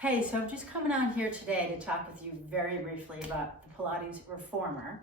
Hey, so I'm just coming on here today to talk with you very briefly about the Pilates Reformer.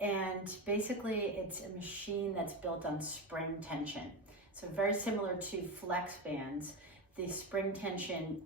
And basically it's a machine that's built on spring tension. So very similar to flex bands, the spring tension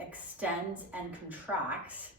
extends and contracts,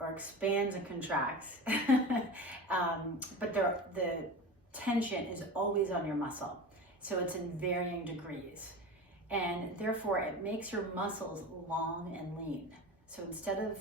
or expands and contracts, but the tension is always on your muscle. So it's in varying degrees. And therefore it makes your muscles long and lean. So instead of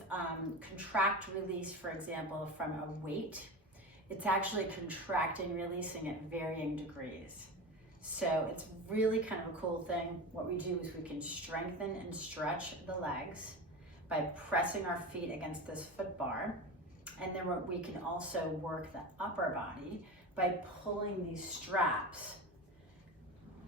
contract release, for example, from a weight, it's actually contracting, releasing at varying degrees. So it's really kind of a cool thing. What we do is we can strengthen and stretch the legs by pressing our feet against this foot bar. And then we can also work the upper body by pulling these straps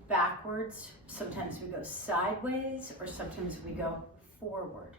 backwards. Sometimes we go sideways, or sometimes we go forward.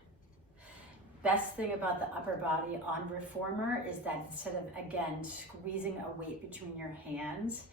Best thing about the upper body on Reformer is that instead of, again, squeezing a weight between your hands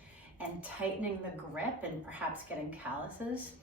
and tightening the grip and perhaps getting calluses,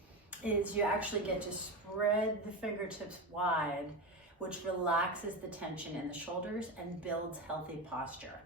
is you actually get to spread the fingertips wide, which relaxes the tension in the shoulders and builds healthy posture.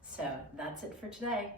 So that's it for today.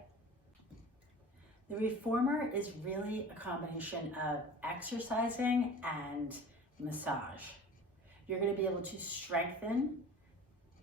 The Reformer is really a combination of exercising and massage. You're going to be able to strengthen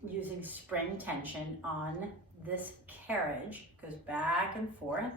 using spring tension on this carriage, goes back and forth,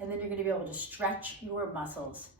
and then you're going to be able to stretch your muscles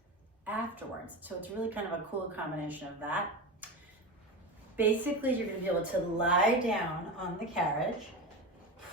afterwards. So it's really kind of a cool combination of that. Basically, you're going to be able to lie down on the carriage,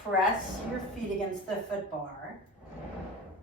press your feet against the foot bar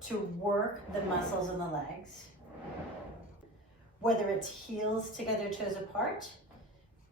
to work the muscles in the legs, whether it's heels together, toes apart,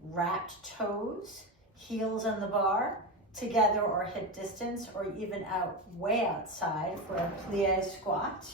wrapped toes, heels on the bar, together or hip distance, or even out way outside for a plie squat.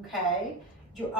Okay, you're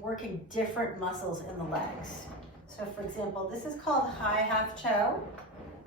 working different muscles in the legs. So for example, this is called high half toe,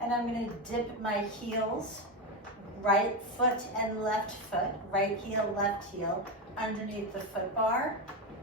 and I'm going to dip my heels, right foot and left foot, right heel, left heel, underneath the foot bar,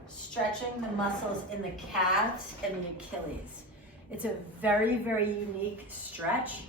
stretching the muscles in the calves and the Achilles. It's a very, very unique stretch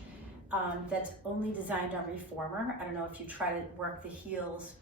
that's only designed on Reformer. I don't know if you try to work the heels,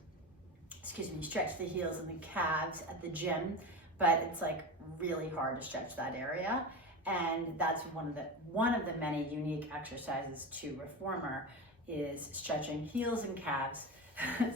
stretch the heels and the calves at the gym, but it's like really hard to stretch that area. And that's one of the many unique exercises to Reformer is stretching heels and calves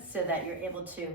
so that you're able to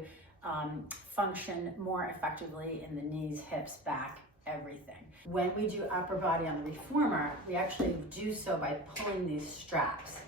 function more effectively in the knees, hips, back, everything. When we do upper body on the Reformer, we actually do so by pulling these straps.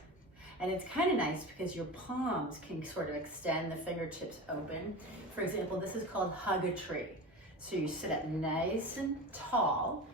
And it's kind of nice because your palms can sort of extend, the fingertips open. For example, this is called 𝐻𝐿𝐸. So you sit up nice and tall,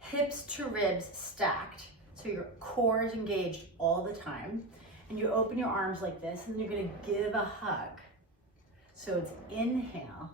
hips to ribs stacked, so your core is engaged all the time. And you open your arms like this, and you're going to give a hug. So it's inhale,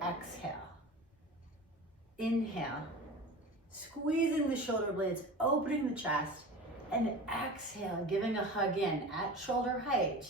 exhale, inhale, squeezing the shoulder blades, opening the chest, and exhale, giving a hug in at shoulder height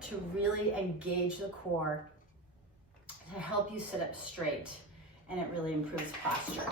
to really engage the core, to help you sit up straight, and it really improves posture.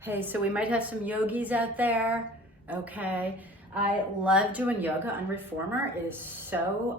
Hey, so we might have some yogis out there, okay? I love doing yoga on Reformer. It is so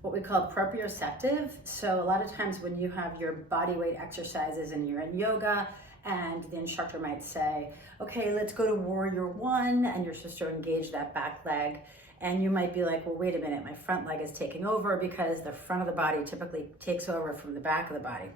what we call proprioceptive. So a lot of times when you have your body weight exercises and you're in yoga, and the instructor might say, okay, let's go to warrior one, and you're supposed to engage that back leg. And you might be like, well, wait a minute, my front leg is taking over, because the front of the body typically takes over from the back of the body.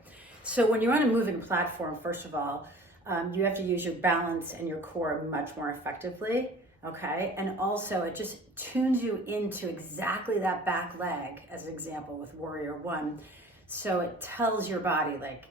So when you're on a moving platform, first of all, you have to use your balance and your core much more effectively, okay? And also it just tunes you into exactly that back leg, as an example with warrior one. So it tells your body, like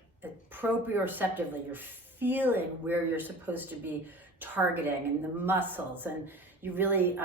proprioceptively, you're feeling where you're supposed to be targeting and the muscles, and you really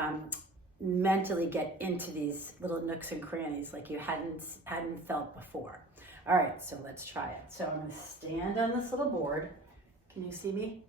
mentally get into these little nooks and crannies like you hadn't felt before. All right, so let's try it. So I'm gonna stand on this little board. Can you see me?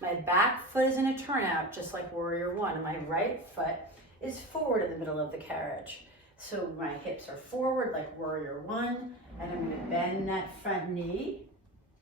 My back foot is in a turnout, just like warrior one, and my right foot is forward in the middle of the carriage. So my hips are forward like warrior one, and I'm gonna bend that front knee,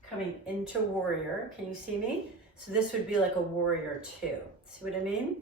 coming into warrior. Can you see me? So this would be like a warrior two. See what I mean?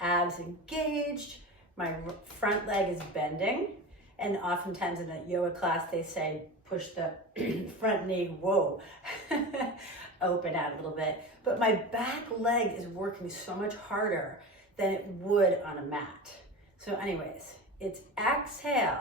Abs engaged, my front leg is bending, and oftentimes in a yoga class they say push the front knee, whoa, open out a little bit. But my back leg is working so much harder than it would on a mat. So anyways, it's exhale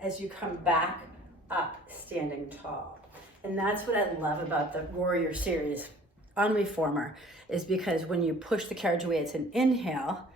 as you come back up, standing tall. And that's what I love about the Warrior series on Reformer, is because when you push the carriage away, it's an inhale.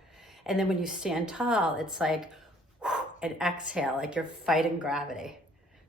And then when you stand tall, it's like an exhale, like you're fighting gravity.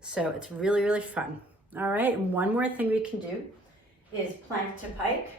So it's really, really fun. All right, and one more thing we can do is Plank-to-Pike.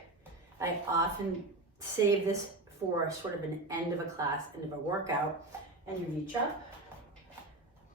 I often save this for sort of an end of a class, end of a workout. And you reach up,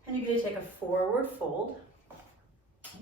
and you're gonna take a forward fold.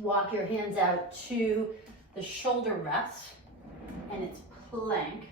Walk your hands out to the shoulder rest, and it's plank.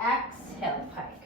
Exhale, pike.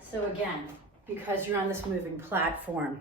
So again, because you're on this moving platform,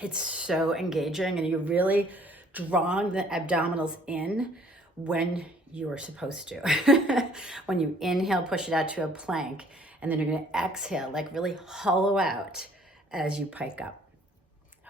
it's so engaging, and you're really drawing the abdominals in when you're supposed to. When you inhale, push it out to a plank, and then you're gonna exhale, like really hollow out as you pike up.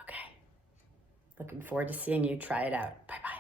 Okay. Looking forward to seeing you try it out. Bye-bye.